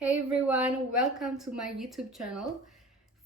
Hey everyone, welcome to my YouTube channel.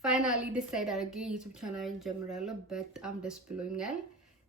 Finally decide አድርጌ YouTube channel ጀምራለሁ። በጣም ደስ ብሎኛል።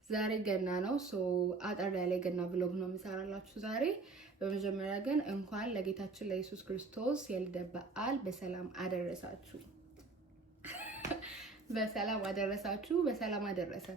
ዛሬ ገና ነው። ሶ አጠር ያለ ገና vlog ነው የምሰራላችሁ ዛሬ። በመጀመሪያ ግን እንኳን ለጌታችን ለኢየሱስ ክርስቶስ የልደት በዓል በሰላም አደረሳችሁ። በሰላም አደረሳችሁ፣ በሰላም አደረሰ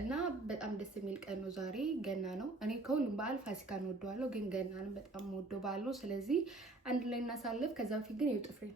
እና በጣም ደስ የሚል ቀን ነው ዛሬ። ገና ነው። እኔ ከሁሉም በዓል ፋሲካን ወደዋለሁ፣ ግን ገናንም በጣም ወደው በዓል ነው። ስለዚህ አንድ ላይ እናሳልፍ። ከዛ በፊት ግን ይኸው ጥፍሬ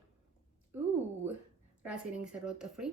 ራሴ ነኝ የሰራሁት። ጥፍሬ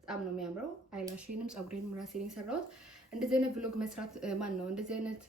በጣም ነው የሚያምረው። አይላሽንም ፀጉሬንም ራሴ ነኝ የሰራሁት። እንደዚህ አይነት vlog መስራት ነው እንደዚህ አይነት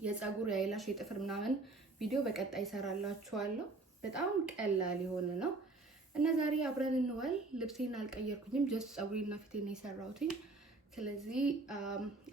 የፀጉር የአይላሽ የጥፍር ምናምን ቪዲዮ በቀጣይ እሰራላችኋለሁ። በጣም ቀላል የሆነ ነው። እና ዛሬ አብረን እንዋል። ልብሴን አልቀየርኩኝም፣ ጀስት ፀጉሬና ፊቴን ነው የሰራሁት። ስለዚህ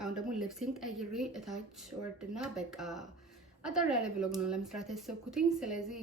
አሁን ደግሞ ልብሴን ቀይሬ እታች ወርድና በቃ አጠር ያለ vlog ነው ለመስራት ያሰብኩት። ስለዚህ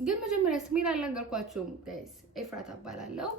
ግን መጀመሪያ ስሜን አልነገርኳችሁም ጋይስ። ኤፍራታ እባላለሁ።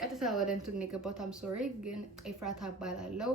ቀጥታ ወደ እንትን ነው የገባሁት። አም ሶሪ፣ ግን ኤፍራታ እባላለሁ።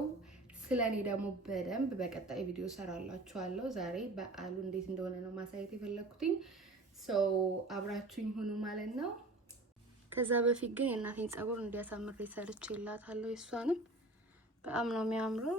ስለኔ ደግሞ በደንብ በቀጣይ ቪዲዮ ሰራላችኋለሁ። ዛሬ በዓሉ እንዴት እንደሆነ ነው ማሳየት የፈለኩት። ሶ አብራችሁኝ ሁኑ ማለት ነው። ከዛ በፊት ግን የእናቴን ፀጉር እንዲያሳምር ሰርቼላታለሁ። እሷንም በጣም ነው የሚያምረው።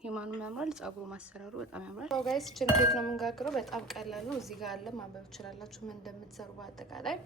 ሂማኑም ያምራል፣ ፀጉሩ ማሰራሩ በጣም ያምራል። ሶ ጋይስ ቺን ኬክ ነው የምንጋግረው። በጣም ቀላል ነው። እዚህ ጋር አለ፣ ማንበብ ትችላላችሁ ምን እንደምትሰሩ በአጠቃላይ።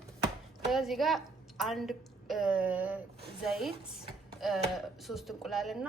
ከዚህ ጋር አንድ ዘይት፣ 3 እንቁላልና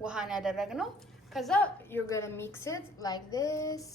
ውሃን ያደረግነው። ከዛ you're gonna mix it like this።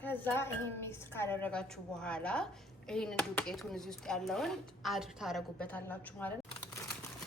ከዛ ይሄን ሚክስ ካደረጋችሁ በኋላ ይሄን ዱቄቱን እዚህ ውስጥ ያለውን አድ ታረጉበታላችሁ ማለት ነው።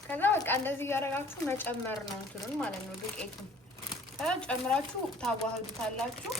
ከዛ በቃ እንደዚህ ያደረጋችሁ መጨመር ነው እንትኑን ማለት ነው ዱቄቱን። ከዛ ጨምራችሁ ታዋህዱታላችሁ።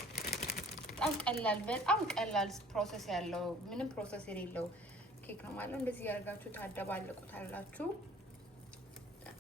በጣም ቀላል ፕሮሰስ ያለው ምንም ፕሮሰስ የሌለው ኬክ ነው ማለት ነው። እንደዚህ ያደርጋችሁ ታደባልቁታላችሁ።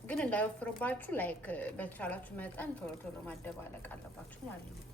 ግን እንዳይወፍርባችሁ ላይክ በተቻላችሁ መጠን ቶሎ ማደባለቅ አለባችሁ ማለት ነው።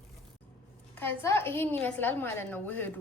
ከዛ ይሄን ይመስላል ማለት ነው ውህዱ።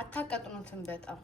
አታቀጥኑትም በጣም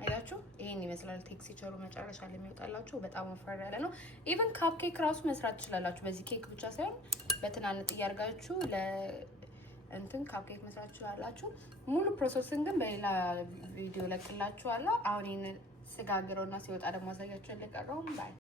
አያችሁ፣ ይሄን ይመስላል ቴክስቸሩ መጨረሻ ላይ የሚወጣላችሁ። በጣም ወፍራም ያለ ነው። ኢቭን ካፕ ኬክ ራሱ መስራት ትችላላችሁ። በዚህ ኬክ ብቻ ሳይሆን በትናንጥ እያርጋችሁ ለእንትን ካፕ ኬክ መስራት ትችላላችሁ። ሙሉ ፕሮሰስን ግን በሌላ ቪዲዮ ለቅላችኋለሁ። አሁን ይሄን ስጋግረውና ሲወጣ ደግሞ አሳያችኋለሁ። ለቀረውም ባይ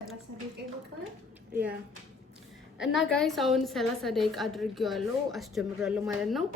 እና ጋይስ አሁን 30 ደቂቃ አድርጌዋለሁ፣ አስጀምራለሁ ማለት ነው።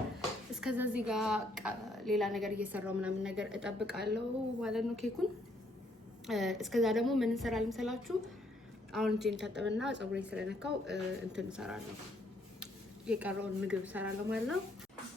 እስከዛ እዚህ ጋር ሌላ ነገር እየሰራው ምናምን ነገር እጠብቃለሁ ማለት ነው ኬኩን። እስከዛ ደግሞ ምን እንሰራለን መሰላችሁ? አሁን እጄን ታጠብና ፀጉሬን ስለነካው እንትን እሰራለሁ፣ የቀረውን ምግብ እሰራለሁ ማለት ነው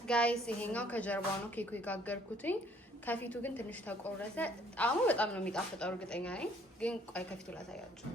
ጋይስ። ይሄኛው ከጀርባው ነው ኬኩ የጋገርኩትኝ። ከፊቱ ግን ትንሽ ተቆረሰ። ጣዕሙ በጣም ነው የሚጣፍጠው እርግጠኛ ነኝ። ግን ቆይ ከፊቱ ላሳያችሁ።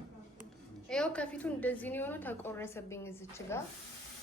ይሄው ከፊቱ እንደዚህ ነው የሆነው፣ ተቆረሰብኝ እዚች ጋር።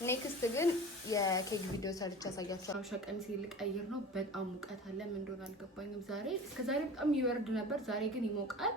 ኔክስት ግን የኬክ ቪዲዮ ሰርች ያሳያችኋለሁ። ሀበሻ ቀሚስ ልቀይር ነው። በጣም ሙቀት አለ፣ ምን እንደሆነ አልገባኝም ዛሬ። እስከዛሬ በጣም ይወርድ ነበር፣ ዛሬ ግን ይሞቃል።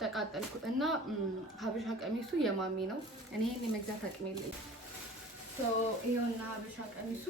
ተቃጠልኩ። እና ሀበሻ ቀሚሱ የማሚ ነው። እኔ ይሄን የመግዛት አቅም የለኝም። ሶ ይሄውና ሀበሻ ቀሚሱ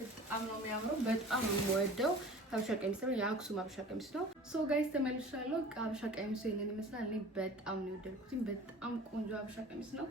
በጣም ነው የሚያምረው፣ በጣም ነው የምወደው። ሀበሻ ቀሚስ ነው፣ የአክሱም ሀበሻ ቀሚስ ነው። ሶ ጋይስ ተመልሻለሁ። ሀበሻ ቀሚሱ ይሄንን ይመስላል። እኔ በጣም ነው የወደድኩት። በጣም ቆንጆ ሀበሻ ቀሚስ ነው፣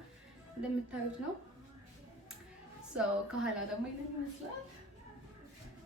እንደምታዩት ነው። ሶ ከኋላ ደግሞ ይሄንን ይመስላል።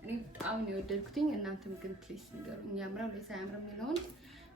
እኔ በጣም ነው የወደድኩት። እናንተም ግን ፕሊስ ንገሩኝ ያምራል ወይስ አያምርም የሚለውን።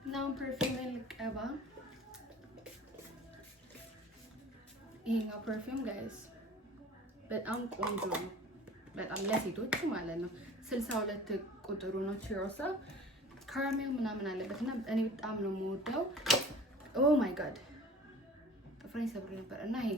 እና አሁን ፐርፊውም ልቀባ። ይሄኛው ፐርፊውም ጋይስ በጣም ቆንጆ ነው፣ በጣም ለሴቶች ማለት ነው። 62 ቁጥሩ ነው። ቺሮሳ ካራሜል ምናምን አለበት እና እኔ በጣም ነው የምወደው። ኦ ማይ ጋድ ጥፍሬን ሰብሬ ነበር። እና ይሄ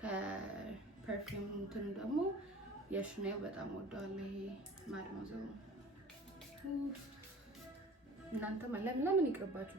ከፐርፊውም እንትን ደግሞ የሽኔል በጣም ወደዋለሁ። ይሄ ማድሞዘው እናንተ ለምን ይቅርባችሁ።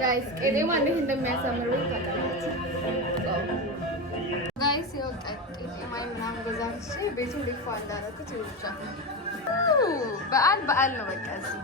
ጋይስ ቀሌማ እንዴት እንደሚያሳምር ታውቃላችሁ ጋይስ። ይወጣጥ ቀሌማ ምናምን ገዛች ቤቱን ሊፋ እንዳደረኩት ይውጫ። በዓል ነው በቃ እዚህ።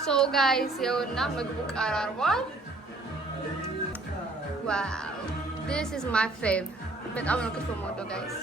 ሶ ጋይስ ይኸውና ምግቡ ቀራርቧል። ዋው this is my fave። በጣም ነው ክትፎ የምወደው ጋይስ።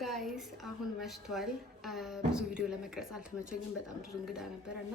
ጋይስ አሁን መሽቷል። ብዙ ቪዲዮ ለመቅረጽ አልተመቸኝም። በጣም ብዙ እንግዳ ነበረ እና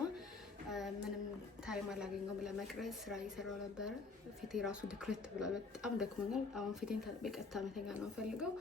ምንም ታይም አላገኘሁም ለመቅረጽ። ስራ እየሰራሁ ነበረ። ፊቴ ራሱ ድክርት ብሏል። በጣም ደክሞኛል። አሁን ፊቴን ታጥቤ ቀጥታ መተኛ ነው የምፈልገው።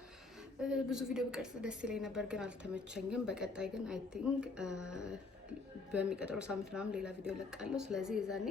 ብዙ ቪዲዮ ብቀርጽ ደስ ይለኝ ነበር ግን አልተመቸኝም። በቀጣይ ግን አይ ቲንክ በሚቀጥለው ሳምንት ምናምን ሌላ ቪዲዮ ለቃለሁ። ስለዚህ የዛኔ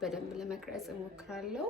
በደንብ ለመቅረጽ እሞክራለሁ።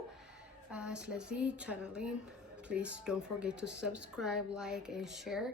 ስለዚህ ቻናሌን ፕሊዝ ዶንት ፎርጌት ቱ ሰብስክራይብ ላይክ ኤንድ ሼር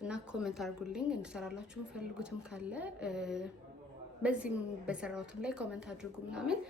እና ኮሜንት አድርጉልኝ። እንድሰራላችሁ የምፈልጉትም ካለ በዚህም በሰራሁትም ላይ ኮሜንት አድርጉ ምናምን።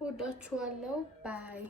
ወዳችኋለሁ። ባይ